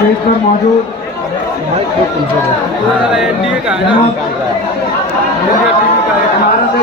Stage पर मौजूद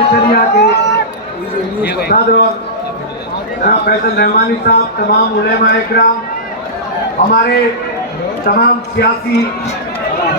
शरिया के सदर और फैसल रहमानी साहब, तमाम उलेमा इकराम, हमारे तमाम सियासी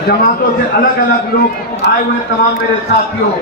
जमातों से अलग अलग लोग आए हुए, तमाम मेरे साथियों,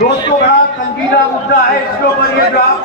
दोस्तों, बड़ा संजीदा मुद्दा है इसके ऊपर। ये जो आप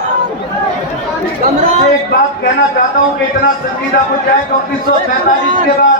एक बात कहना चाहता हूँ कि इतना संजीदा मुद्दा है कि 1947 के बाद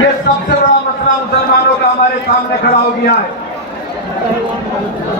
ये सबसे बड़ा मसला मुसलमानों का हमारे सामने खड़ा हो गया है।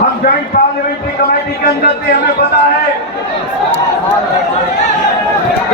हम जॉइंट पार्लियामेंट्री कमेटी के अंदर से हमें पता है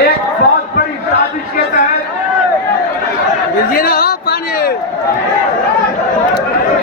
एक बहुत बड़ी साजिश के तहत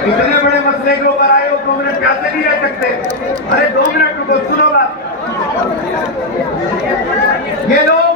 इतने बड़े मसले के ऊपर आए हो, 2 मिनट प्यासे नहीं रह सकते। अरे 2 मिनट रुको, सुनो बात। ये लोग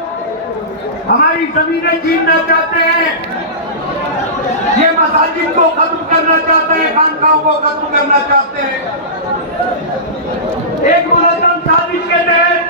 हमारी जमीनें छीनना चाहते हैं, ये मसाजिद को खत्म करना चाहते हैं, खानकाहों को खत्म करना चाहते हैं। एक मुनज़्ज़म साजिश के तहत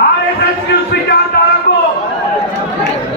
आरएसएस की उस विचारधारा को,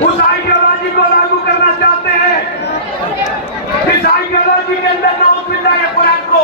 उस आइडियोलॉजी को लागू करना चाहते हैं। इस आइडियोलॉजी के अंदर नाउज़ुबिल्लाह ये कुरान को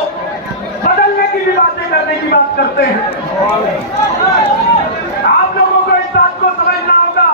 बदलने की भी बातें करने की बात करते हैं। आप लोगों को इस बात को समझना होगा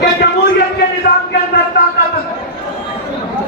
कि जमहूरियत के निजाम के अंदर ताकत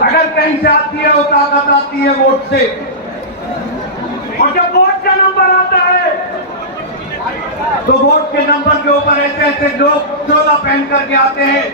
अगर कहीं से आती है, वो ताकत आती है वोट से। और जब वोट का नंबर आता है तो वोट के नंबर के ऊपर ऐसे ऐसे लोग चोला पहन करके आते हैं,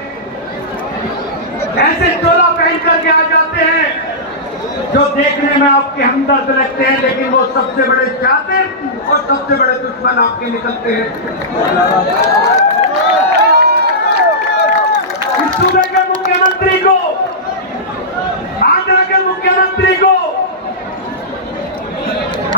ऐसे चोला पहन करके आ जाते हैं जो देखने में आपके हमदर्द लगते हैं, लेकिन वो सबसे बड़े चाहते और सबसे बड़े दुश्मन आपके निकलते हैं। इस सूबे के मुख्यमंत्री को, आंध्र के मुख्यमंत्री को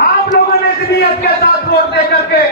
आप लोगों ने इस नियत के साथ वोट दे करके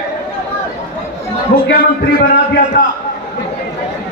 मुख्यमंत्री बना दिया था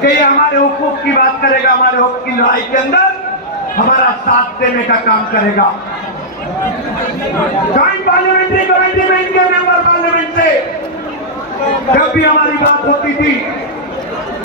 कि ये हमारे हुकूक की बात करेगा, हमारे हुकूक की लड़ाई के अंदर हमारा साथ देने का काम करेगा। जॉइंट पार्लियामेंट्री कमेटी में इनके मेंबर पार्लियामेंट से जब भी हमारी बात होती थी,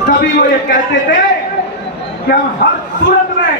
तभी वो ये कहते थे कि हम हर सूरत में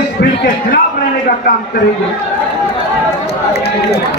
इस बिल के खिलाफ रहने का काम करेंगे।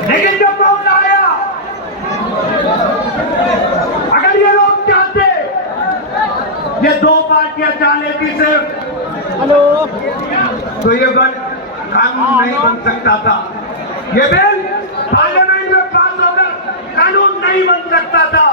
लेकिन जब वोट आया, अगर ये लोग चाहते ये 2 पार्टियां चाह थी सिर्फ, तो ये कानून नहीं बन सकता था। ये बिल पार्लियामेंट में पास होकर कानून नहीं बन सकता था।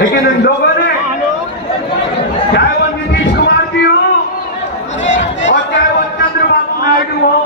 लेकिन इन लोगों ने, चाहे वो नीतीश कुमार जी हो और चाहे वो चंद्रबाबू नायडू हो,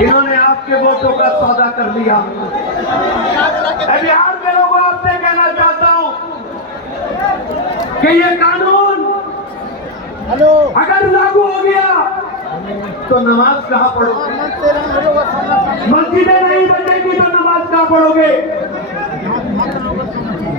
इन्होंने आपके वोटों का सौदा कर लिया। बिहार के लोगों आपसे कहना चाहता हूं कि ये कानून अगर लागू हो गया तो नमाज कहाँ पढ़ोगे? मस्जिदें नहीं बचेंगी तो नमाज कहाँ पढ़ोगे?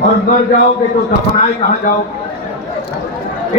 और मर जाओगे तो दफनाए कहाँ जाओगे?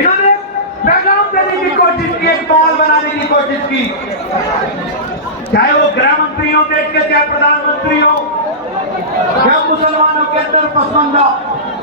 इन्होंने पैगाम देने की कोशिश की, एक माहौल बनाने की कोशिश की, चाहे वो गृह मंत्री हो देश के, चाहे प्रधानमंत्री हो, चाहे मुसलमानों के अंदर पसंदा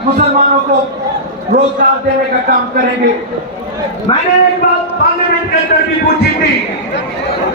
मुसलमानों को रोजगार देने का काम करेंगे। मैंने एक बात पार्लियामेंट के अंदर भी पूछी थी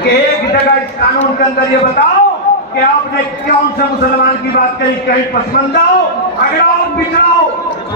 कि एक जगह इस कानून के अंदर ये बताओ कि आपने कौन से मुसलमान की बात कही, कहीं पसमंदा हो, अगड़ा हो, पिछड़ा हो।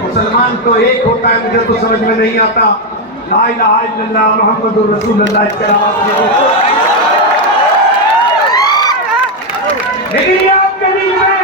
मुसलमान तो एक होता है, मुझे तो समझ में नहीं आता। ला इलाहा इल्लल्लाह मुहम्मदुर रसूलुल्लाह। लेकिन ये आपके बीच में,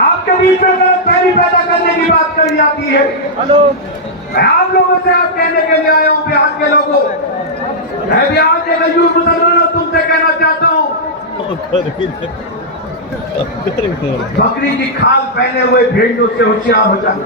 आपके बीच में गलतफहमी पैदा करने की बात करी जाती है। मैं आप लोगों से आप कहने के लिए आया हूँ, बिहार के लोगों, मैं बिहार के गयूर मुसलमानों तुमसे कहना चाहता हूँ, बकरी की खाल पहने हुए भेड़ों से होशियार हो जाना।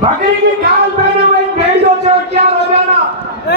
बकरी की खाल पहने हुए भेड़ों से होशियार हो जाना।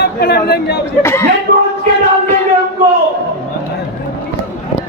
ये सोच के डाल देंगे हमको।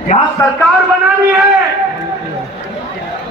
यहाँ सरकार बनानी है,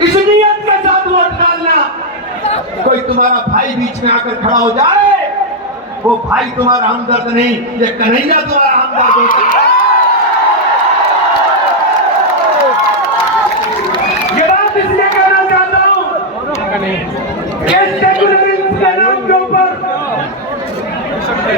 इस नियत के साथ वोट डालना। कोई तुम्हारा भाई बीच में आकर खड़ा हो जाए, वो भाई तुम्हारा हमदर्द नहीं, ये कन्हैया तुम्हारा हमदर्द होता है।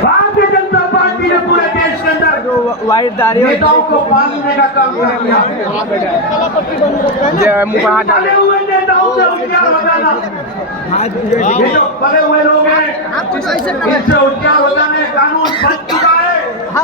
भारतीय जनता पार्टी ने पूरे देश के अंदर वाइट दाढ़ी नेताओं को पालने का काम किया। पले हुए नेताओं से होशियार हो जाना, ये जो पले हुए लोग हैं इनसे होशियार हो जाने, कानून बन चुका है,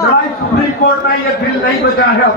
लड़ाई सुप्रीम कोर्ट में ये बिल नहीं बचा है,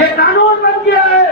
ये कानून बन गया है,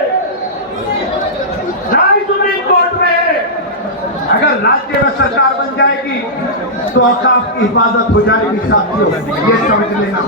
लड़ाई सुप्रीम कोर्ट में है। अगर राज्य में सरकार बन जाएगी तो औकाफ की हिफाजत हो जाएगी साथियों, ये समझ लेना।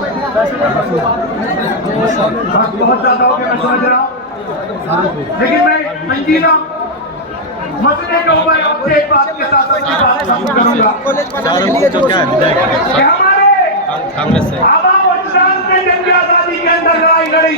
बस बहुत ज्यादा हो गया, मैं समझ रहा हूँ, लेकिन मैं मंजीरा मसले के ऊपर आपसे एक बात के साथ अपनी बात खत्म करूंगा कि हमारे आवाम और किसान ने जंग आजादी के अंदर लड़ाई लड़ी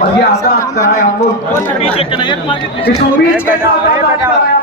और ये आजाद कराया हम लोग, इस उम्मीद के साथ आजाद कराया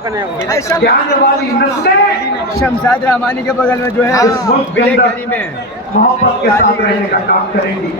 था कि आने वाली नस्लें शमशाद रहमानी के बगल में जो है इस मुल्क के अंदर मोहब्बत के साथ रहने का काम करेंगी।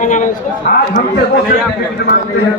आज हमसे वो सर्टिफिकेट मांगते हैं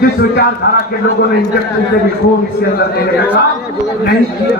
जिस विचारधारा के लोगों ने इंजेक्शन से भी खून इसके अंदर देने का काम नहीं किया।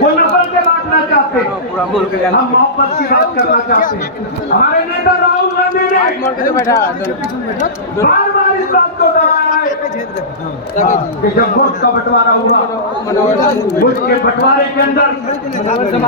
वो नफरत से बांटना चाहते हैं, हम मोहब्बत की बात करना चाहते हैं। हमारे नेता राहुल गांधी ने बार बार इस बात को दोहराया है कि जब मुल्क का बंटवारा हुआ, मुल्क के बंटवारे के अंदर कांग्रेस ने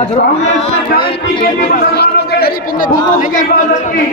गारंटी के लिए मुसलमानों के हुकूक की हिफाजत की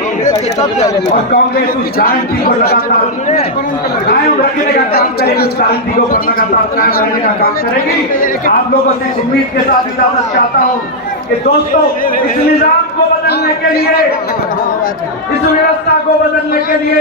और कांग्रेस उस गारंटी को लगातार कायम रखने का काम करेगी, उस गारंटी को लगातार कायम रहने का काम करेगी। आप लोगों से इस उम्मीद के साथ इजाजत चाहता हूँ कि दोस्तों, इस निजाम को बदलने के लिए, इस व्यवस्था को बदलने के लिए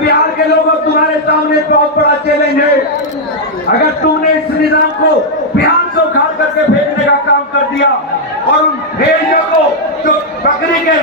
बिहार के लोगों, तुम्हारे सामने बहुत बड़ा चैलेंज है। अगर तुमने इस निजाम को बिहार से उखाड़ करके फेंकने का काम कर दिया और उन भेड़ियों को जो बकरी के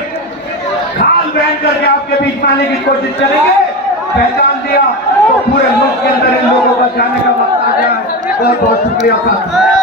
खाल पहन करके आपके बीच में आने की कोशिश करेंगे, पहचान दिया, तो पूरे मुल्क के अंदर इन लोगों का जाने का वक्त आ गया है। बहुत बहुत शुक्रिया साहब।